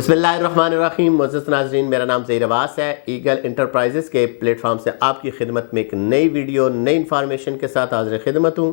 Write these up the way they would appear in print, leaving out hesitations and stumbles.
बिस्मिल्लाहिर्रहमानिर्रहीम। मुअज़्ज़ज़ नाज़रीन, मेरा नाम ज़हीर अब्बास है। ईगल इंटरप्राइजेज़ के प्लेटफॉर्म से आपकी खिदमत में एक नई वीडियो नई इन्फॉर्मेशन के साथ हाज़िर खिदमत हूँ।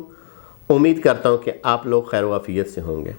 उम्मीद करता हूँ कि आप लोग खैर वाफियत से होंगे।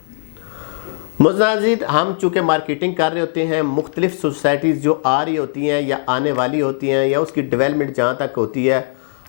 मुअज़्ज़ज़ नाज़रीन, हम चूँकि मार्केटिंग कर रहे होते हैं, मुख्तलिफ़ सोसाइटीज़ जो आ रही होती हैं या आने वाली होती हैं या उसकी डेवलपमेंट जहाँ तक होती है,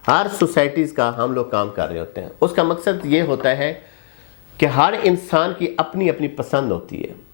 हर सोसाइटीज़ का हम लोग काम कर रहे होते हैं। उसका मकसद ये होता है कि हर इंसान की अपनी अपनी पसंद होती है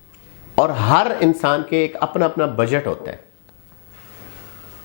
और हर इंसान के एक अपना अपना बजट होता है।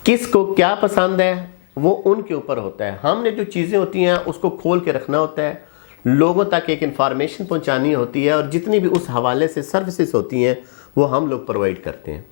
किसको क्या पसंद है वो उनके ऊपर होता है। हमने जो चीज़ें होती हैं उसको खोल के रखना होता है, लोगों तक एक इंफॉर्मेशन पहुंचानी होती है और जितनी भी उस हवाले से सर्विसेज होती हैं वो हम लोग प्रोवाइड करते हैं।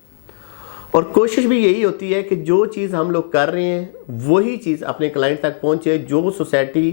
और कोशिश भी यही होती है कि जो चीज़ हम लोग कर रहे हैं वही चीज़ अपने क्लाइंट तक पहुंचे। जो सोसाइटी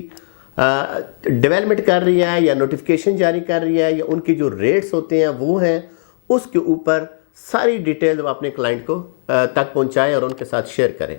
डेवलपमेंट कर रही है या नोटिफिकेशन जारी कर रही है या उनके जो रेट्स होते हैं वो हैं, उसके ऊपर सारी डिटेल वो अपने क्लाइंट को तक पहुंचाएं और उनके साथ शेयर करें,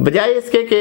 बजाय इसके कि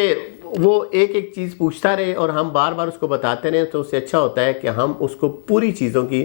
वो एक एक चीज़ पूछता रहे और हम बार बार उसको बताते रहें। तो उससे अच्छा होता है कि हम उसको पूरी चीज़ों की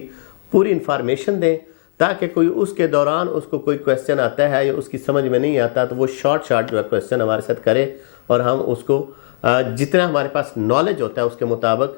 पूरी इंफॉर्मेशन दें, ताकि कोई उसके दौरान उसको कोई क्वेश्चन आता है या उसकी समझ में नहीं आता तो वो शॉर्ट जो है क्वेश्चन हमारे साथ करे और हम उसको जितना हमारे पास नॉलेज होता है उसके मुताबिक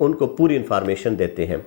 उनको पूरी इंफॉर्मेशन देते हैं।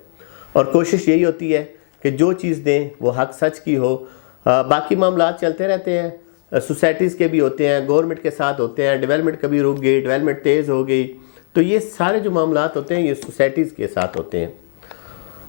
और कोशिश यही होती है कि जो चीज़ दें वो हक सच की हो। बाकी मामला चलते रहते हैं, सोसाइटीज़ के भी होते हैं, गवर्नमेंट के साथ होते हैं, डेवलपमेंट कभी रुक गई, डेवलपमेंट तेज़ हो गई, तो ये सारे जो मामला होते हैं ये सोसाइटीज़ के साथ होते हैं।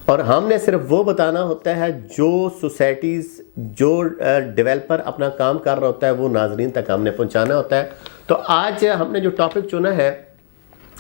और हमने सिर्फ वो बताना होता है जो सोसाइटीज़ जो डेवलपर अपना काम कर रहा होता है वो नाजरीन तक हमने पहुँचाना होता है। तो आज हमने जो टॉपिक चुना है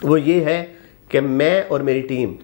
वो ये है कि मैं और मेरी टीम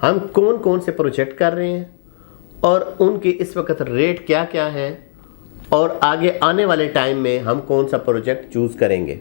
हम कौन कौन से प्रोजेक्ट कर रहे हैं और उनके इस वक्त रेट क्या क्या हैं और आगे आने वाले टाइम में हम कौन सा प्रोजेक्ट चूज़ करेंगे,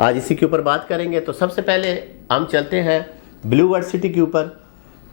आज इसी के ऊपर बात करेंगे। तो सबसे पहले हम चलते हैं ब्लू वर्ल्ड सिटी के ऊपर।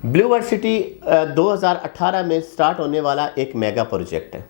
ब्लू वर्ल्ड सिटी 2018 में स्टार्ट होने वाला एक मेगा प्रोजेक्ट है।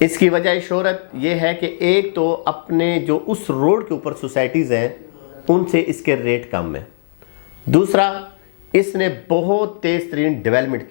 इसकी वजह शोहरत यह है कि एक तो अपने जो उस रोड के ऊपर सोसाइटीज़ हैं उनसे इसके रेट कम है, दूसरा इसने बहुत तेज़ तरीन डेवलपमेंट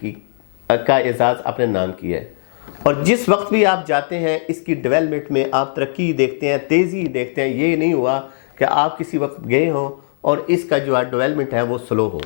का एजाज़ अपने नाम किया है। और जिस वक्त भी आप जाते हैं इसकी डेवलपमेंट में आप तरक्की देखते हैं, तेज़ी देखते हैं। ये नहीं हुआ कि आप किसी वक्त गए हों और इसका जो डेवलपमेंट है वो स्लो हो।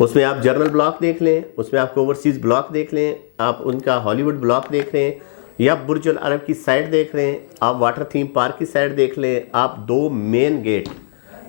उसमें आप जर्नल ब्लॉक देख लें, उसमें आप ओवरसीज़ ब्लॉक देख लें, आप उनका हॉलीवुड ब्लॉक देख लें या बुर्ज अल अरब की साइड देख लें, आप वाटर थीम पार्क की साइड देख लें, आप दो मेन गेट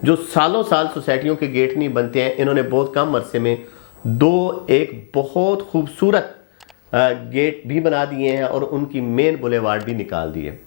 जो सालों साल सोसाइटियों के गेट नहीं बनते हैं, इन्होंने बहुत कम अरसे में दो एक बहुत खूबसूरत गेट भी बना दिए हैं और उनकी मेन बुलेवार्ड भी निकाल दिए।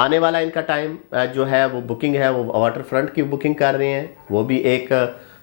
आने वाला इनका टाइम जो है वो बुकिंग है, वो वाटर फ्रंट की बुकिंग कर रहे हैं। वो भी एक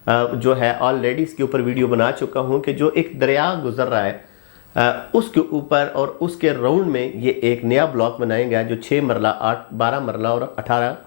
जो है ऑलरेडी इसके ऊपर वीडियो बना चुका हूँ कि जो एक दरिया गुजर रहा है उसके ऊपर और उसके राउंड में ये एक नया ब्लॉक बनाएंगे जो 6 मरला 12 मरला और 18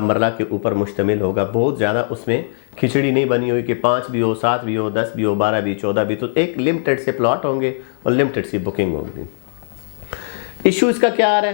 मरला के ऊपर मुश्तमिल होगा। बहुत ज़्यादा उसमें खिचड़ी नहीं बनी हुई कि 5 भी हो, 7 भी हो, 10 भी हो, 12 भी, 14 भी, तो एक लिमिटेड से प्लॉट होंगे और लिमिटेड सी बुकिंग होगी। इशू इसका क्या आ रहा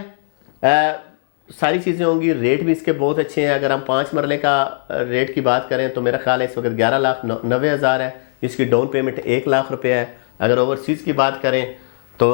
है, सारी चीज़ें होंगी। रेट भी इसके बहुत अच्छे हैं। अगर हम 5 मरले का रेट की बात करें तो मेरा ख्याल है इस वक्त 11,90,000 है। इसकी डाउन पेमेंट 1 लाख रुपये है। अगर ओवरसीज़ की बात करें तो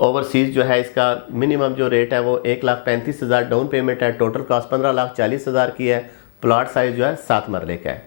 ओवरसीज़ जो है इसका मिनिमम जो रेट है वो 1,35,000 डाउन पेमेंट है। टोटल कॉस्ट 15,40,000 की है। प्लॉट साइज जो है 7 मरले का है।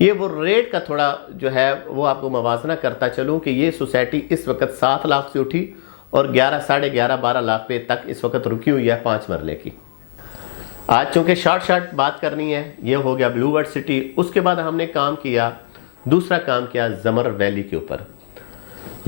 ये वो रेट का थोड़ा जो है वो आपको मवाजना करता चलूँ कि ये सोसाइटी इस वक्त 7 लाख से उठी और 11, साढ़े 11, 12 लाख पे तक इस वक्त रुकी हुई है 5 मरले की। आज चूँकि शॉर्ट बात करनी है, ये हो गया ब्लू वर्ल्ड सिटी। उसके बाद हमने दूसरा काम किया ज़मर वैली के ऊपर।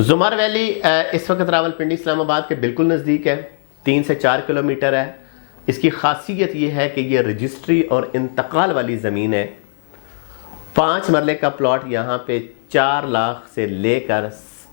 ज़ुमर वैली इस वक्त रावलपिंडी इस्लामाबाद के बिल्कुल नज़दीक है, 3 से 4 किलोमीटर है। इसकी खासियत यह है कि यह रजिस्ट्री और इंतकाल वाली ज़मीन है। 5 मरले का प्लॉट यहाँ पे 4 लाख से लेकर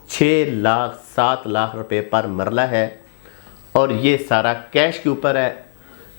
6 लाख 7 लाख रुपए पर मरला है और ये सारा कैश के ऊपर है।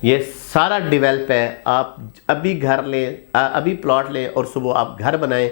ये सारा डेवलप है। आप अभी घर लें, अभी प्लॉट लें और सुबह आप घर बनाएं।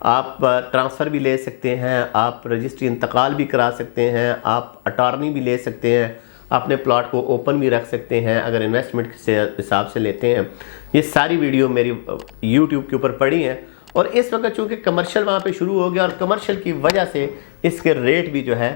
आप ट्रांसफ़र भी ले सकते हैं, आप रजिस्ट्री इंतकाल भी करा सकते हैं, आप अटॉर्नी भी ले सकते हैं, अपने प्लॉट को ओपन भी रख सकते हैं अगर इन्वेस्टमेंट से हिसाब से लेते हैं। ये सारी वीडियो मेरी यूट्यूब के ऊपर पड़ी हैं और इस वक्त चूँकि कमर्शियल वहाँ पे शुरू हो गया और कमर्शियल की वजह से इसके रेट भी जो है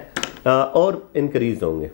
और इंक्रीज होंगे।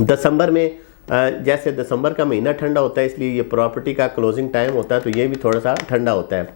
दिसंबर में जैसे दिसंबर का महीना ठंडा होता है, इसलिए ये प्रॉपर्टी का क्लोजिंग टाइम होता है, तो ये भी थोड़ा सा ठंडा होता है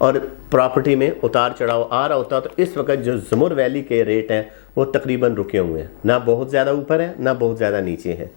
और प्रॉपर्टी में उतार चढ़ाव आ रहा होता है। तो इस वक्त जो ज़मुर वैली के रेट हैं वो तकरीबन रुके हुए हैं, ना बहुत ज़्यादा ऊपर है ना बहुत ज़्यादा नीचे है।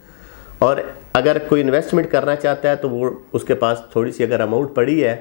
और अगर कोई इन्वेस्टमेंट करना चाहता है तो वो उसके पास थोड़ी सी अगर अमाउंट पड़ी है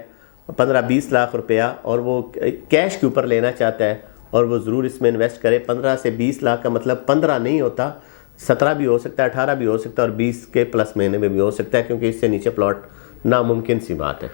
15-20 लाख रुपया और वो कैश के ऊपर लेना चाहता है और वो ज़रूर इसमें इन्वेस्ट करे। 15 से 20 लाख का मतलब 15 नहीं होता, 17 भी हो सकता है, 18 भी हो सकता है और 20 के प्लस महीने में भी हो सकता है, क्योंकि इससे नीचे प्लॉट नामुमकिन सी बात है।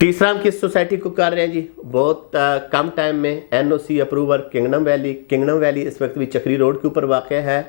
तीसरा हम किस सोसाइटी को कर रहे हैं जी, बहुत कम टाइम में NOC approval kingdom valley. Kingdom valley इस वक्त भी चक्री रोड के ऊपर वाक़ है।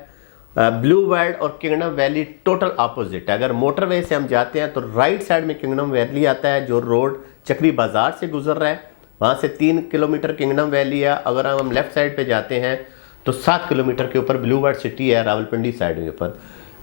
ब्लू वर्ल्ड और किंगडम वैली टोटल अपोजिट है। अगर मोटरवे से हम जाते हैं तो राइट साइड में किंगडम वैली आता है, जो रोड चक्री बाजार से गुजर रहा है, वहाँ से 3 किलोमीटर किंगडम वैली है। अगर हम लेफ्ट साइड पे जाते हैं तो 7 किलोमीटर के ऊपर ब्लू वर्ल्ड सिटी है, रावलपिंडी साइड के ऊपर।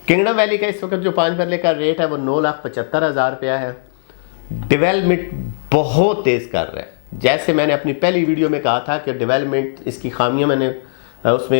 किंगडम वैली का इस वक्त जो 5 मरले का रेट है वो 9,75,000 रुपया है। डेवलपमेंट बहुत तेज़ कर रहा है। जैसे मैंने अपनी पहली वीडियो में कहा था कि डेवलपमेंट, इसकी खामियां मैंने उसमें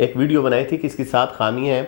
एक वीडियो बनाई थी कि इसकी 7 खामियां हैं,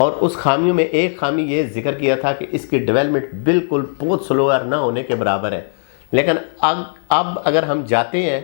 और उस खामियों में एक खामी ये जिक्र किया था कि इसकी डेवलपमेंट बिल्कुल बहुत स्लोअर ना होने के बराबर है। लेकिन अब अगर हम जाते हैं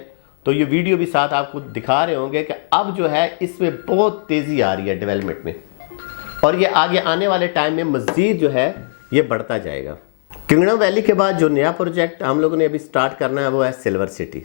तो ये वीडियो भी साथ आपको दिखा रहे होंगे कि अब जो है इसमें बहुत तेज़ी आ रही है डेवलपमेंट में, और ये आगे आने वाले टाइम में मज़ीद जो है ये बढ़ता जाएगा। किंगडम वैली के बाद जो नया प्रोजेक्ट हम लोगों ने अभी स्टार्ट करना है वो है सिल्वर सिटी।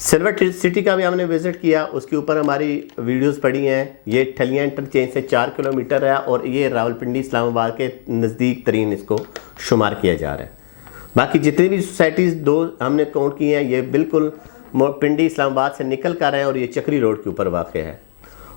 सिल्वर सिटी का भी हमने विजिट किया, उसके ऊपर हमारी वीडियोस पड़ी हैं। ये ठलियाँ इंटरचेंज से 4 किलोमीटर है और ये रावलपिंडी इस्लामाबाद के नज़दीक तरीन इसको शुमार किया जा रहा है। बाकी जितनी भी सोसाइटीज़ 2 हमने काउंट की हैं ये बिल्कुल पिंडी इस्लामाबाद से निकल कर हैं और ये चक्री रोड के ऊपर वाक़ है।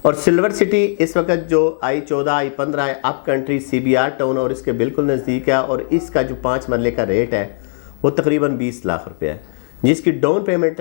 और सिल्वर सिटी इस वक्त जो I-14 I-15 है, अप कंट्री CBR टाउन और इसके बिल्कुल नज़दीक है, और इसका जो 5 मरले का रेट है वो तकरीबन 20 लाख रुपया है, जिसकी डाउन पेमेंट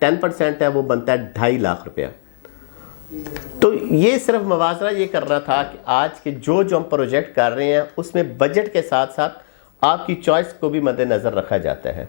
10% है, वो बनता है 2.5 लाख रुपया। तो ये सिर्फ मवाजना ये कर रहा था कि आज के जो हम प्रोजेक्ट कर रहे हैं उसमें बजट के साथ साथ आपकी चॉइस को भी मद्देनज़र रखा जाता है।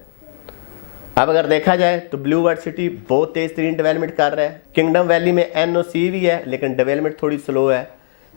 अब अगर देखा जाए तो ब्लू वर्ल्ड सिटी बहुत तेज तरीन डेवलपमेंट कर रहा है। किंगडम वैली में NOC भी है लेकिन डेवलपमेंट थोड़ी स्लो है।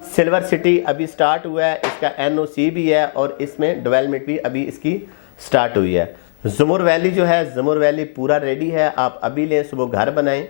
सिल्वर सिटी अभी स्टार्ट हुआ है, इसका NOC भी है और इसमें डेवलपमेंट भी अभी इसकी स्टार्ट हुई है। ज़मुर वैली जो है, ज़मुर वैली पूरा रेडी है, आप अभी लें, सुबह घर बनाएं।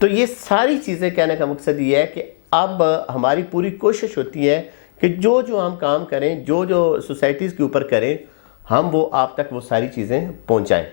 तो ये सारी चीज़ें कहने का मकसद ये है कि अब हमारी पूरी कोशिश होती है कि जो जो हम काम करें, जो जो सोसाइटीज़ के ऊपर करें, हम वो आप तक वो सारी चीज़ें पहुँचाएँ।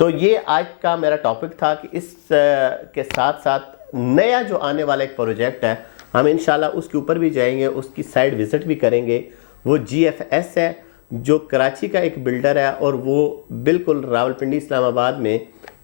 तो ये आज का मेरा टॉपिक था कि इस के साथ साथ नया जो आने वाला एक प्रोजेक्ट है, हम इंशाल्लाह उसके ऊपर भी जाएंगे, उसकी साइट विज़िट भी करेंगे। वो GFS है जो कराची का एक बिल्डर है और वो बिल्कुल रावलपिंडी इस्लामाबाद में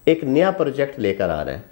एक नया प्रोजेक्ट लेकर आ रहा है।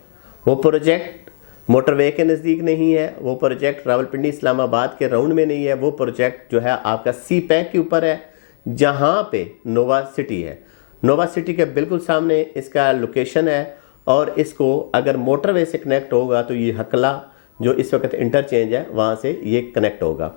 वो प्रोजेक्ट मोटरवे के नज़दीक नहीं है, वो प्रोजेक्ट रावलपिंडी इस्लामाबाद के राउंड में नहीं है, वो प्रोजेक्ट जो है आपका CPEC के ऊपर है, जहाँ पे नोवा सिटी है। नोवा सिटी के बिल्कुल सामने इसका लोकेशन है और इसको अगर मोटरवे से कनेक्ट होगा तो ये हकला जो इस वक्त इंटरचेंज है वहाँ से ये कनेक्ट होगा।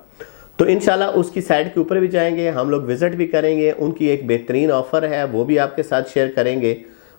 तो इंशाल्लाह उसकी साइड के ऊपर भी जाएंगे, हम लोग विज़िट भी करेंगे, उनकी एक बेहतरीन ऑफ़र है वो भी आपके साथ शेयर करेंगे।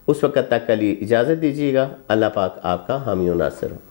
उस वक्त तक के लिए इजाज़त दीजिएगा। अल्लाह पाक आपका हामी और नासिर हो।